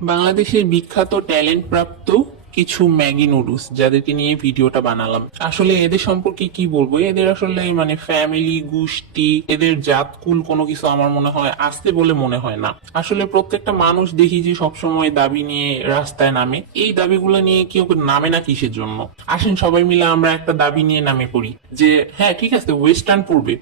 বাংলাদেশের বিখ্যাত ট্যালেন্ট প্রাপ্ত কিছু ম্যাগি নুডলস যাদেরকে নিয়ে ভিডিওটা বানালাম। আসলে এদের সম্পর্কে কি বলবো, এদের আসলে মানে ফ্যামিলি গোষ্ঠী এদের জাতকুল কোনো কিছু আমার মনে হয় আসতে বলে মনে হয় না। আসলে প্রত্যেকটা মানুষ দেখি যে সবসময় দাবি নিয়ে রাস্তায় নামে, এই দাবিগুলো নিয়ে কেউ নামে না কিসের জন্য? আসেন সবাই মিলে আমরা একটা দাবি নিয়ে নামে পড়ি যে হ্যাঁ ঠিক আছে, ওয়েস্টার্ন পড়বে,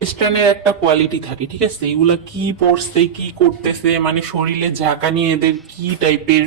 ওয়েস্টার্নের একটা কোয়ালিটি থাকে, ঠিক আছে, এগুলা কি পড়ছে কি করতেছে, মানে শরীরে ঝাঁকা নিয়ে এদের কি টাইপের,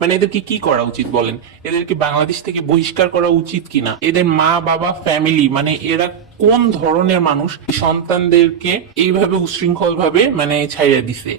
মানে এদেরকে কি করা উচিত বলেন? এদেরকে বাংলাদেশ থেকে বহিষ্কার করা উচিত কিনা? এদের মা বাবা ফ্যামিলি মানে এরা কোন ধরনের মানুষ সন্তানদেরকে এইভাবে উশৃঙ্খল ভাবে মানে ছাইড়া দিছে?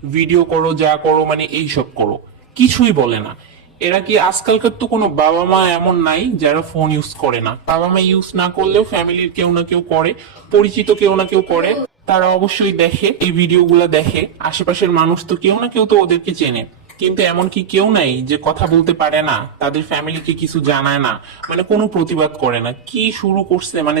ভিডিও করো, যা করো, মানে এইসব করো, কিছুই বলে না। এরা কি আজকালকার তো কোনো বাবা মা এমন নাই যারা ফোন ইউজ করে না? বাবা মা ইউজ না করলেও ফ্যামিলির কেউ না কেউ করে, পরিচিত কেউ না কেউ করে, তারা অবশ্যই দেখে, এই ভিডিওগুলো দেখে। আশেপাশের মানুষ তো কেউ না কেউ তো ওদেরকে চেনে, কিন্তু এমন কি কেউ নাই যে কথা বলতে পারে না, তাদের ফ্যামিলিকে কিছু জানায় না, মানে কোনো প্রতিবাদ করে না? কি শুরু করছে, মানে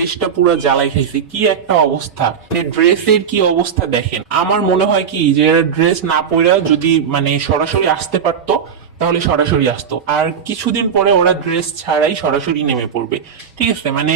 দেশটা পুরো জ্বালাই খাইছে, কি একটা অবস্থা। ড্রেসের কি অবস্থা দেখেন। আমার মনে হয় কি যে এরা ড্রেস না পরে যদি মানে সরাসরি আসতে পারতো তাহলে সরাসরি আসতো, আর কিছুদিন পরে ওরা ড্রেস ছাড়াই সরাসরি নেমে পড়বে। ঠিক আছে, মানে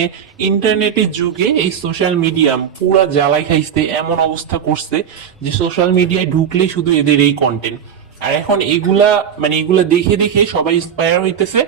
ইন্টারনেটের যুগে এই সোশ্যাল মিডিয়া পুরা জ্বালাই খাইছে, এমন অবস্থা করছে যে সোশ্যাল মিডিয়ায় ঢুকলেই শুধু এদের এই কন্টেন্ট। আর এখন এগুলা মানে এগুলা দেখে দেখে সবাই ইন্সপায়ার হইতেছে।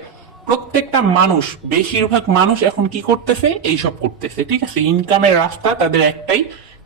প্রত্যেকটা মানুষ, বেশিরভাগ মানুষ এখন কি করতেছে, এইসব করতেছে। ঠিক আছে, ইনকামের রাস্তা তাদের একটাই,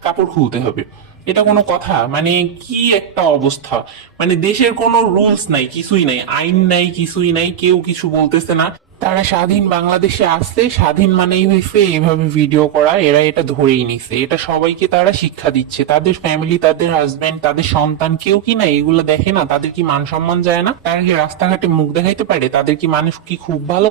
কাপড় খুলতে হবে। এটা কোনো কথা? মানে কি একটা অবস্থা, মানে দেশের কোনো রুলস নাই, কিছুই নাই, আইন নাই, কিছুই নাই, কেউ কিছু বলতেছে না। তারা স্বাধীন বাংলাদেশে আসছে, স্বাধীন মানেই হয়েছে এইভাবে ভিডিও করা, এরা এটা ধরেই নিছে, এটা সবাইকে তারা শিক্ষা দিচ্ছে। তাদের ফ্যামিলি, তাদের হাজবেন্ড, তাদের সন্তান কেউ কি না এগুলো দেখে না? তাদের কি মান সম্মান যায় না? তারা কি রাস্তাঘাটে মুখ দেখাইতে পারে? তাদের কি মানুষ কি খুব ভালো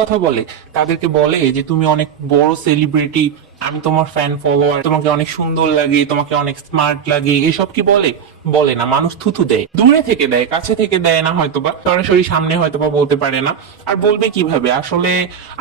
কথা বলে? তাদেরকে বলে যে তুমি অনেক বড় সেলিব্রিটি, আমি তোমার ফ্যান ফলোয়ার, তোমাকে অনেক সুন্দর লাগে, তোমাকে অনেক স্মার্ট লাগে, এসব কি বলে? বলে না। মানুষ থুথু দেয়, দূরে থেকে দেয়, কাছে থেকে দেয় না, হয়তোবা সরাসরি সামনে হয়তোবা বলতে পারে না। আর বলবে কিভাবে? আসলে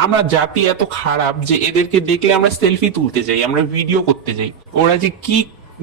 আমরা জাতি এত খারাপ যে এদেরকে দেখলে আমরা সেলফি তুলতে যাই, আমরা ভিডিও করতে যাই। ওরা যে কি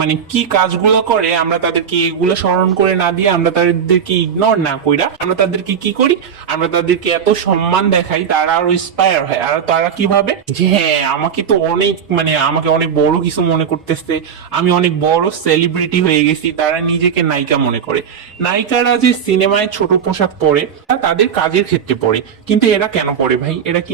মানে কি কাজগুলো করে আমরা তাদেরকে এগুলো স্মরণ করে না দিয়ে, আমরা তাদেরকে ইগনোর না কইরা আমরা তাদেরকে কি করি, আমরা তাদেরকে এত সম্মান দেখাই, তারা আরো ইন্সপায়ার হয়। আর তারা কিভাবে যে হ্যাঁ আমাকে তো অনেক মানে আমাকে অনেক বড় কিছু মনে করতেছে, আমি অনেক বড় সেলিব্রিটি হয়ে গেছি, তারা নিজেকে নায়িকা মনে করে। নায়িকারা যে সিনেমায় ছোট পোশাক পরে তা তাদের কাজের ক্ষেত্রে পরে, কিন্তু এরা কেন পরে ভাই? এরা কি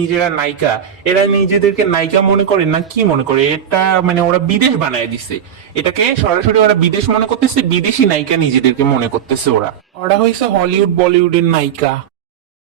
নিজেরা নায়িকা? এরা নিজেদেরকে নায়িকা মনে করে না কি মনে করে? এটা মানে ওরা বিদেশ বানায় দিছে, এটাকে সরাসরি ওরা বিদেশ মনে করতেছে, বিদেশি নায়িকা নিজেদেরকে মনে করতেছে। ওরা ওরা হয়েছে হলিউড বলিউডের নায়িকা।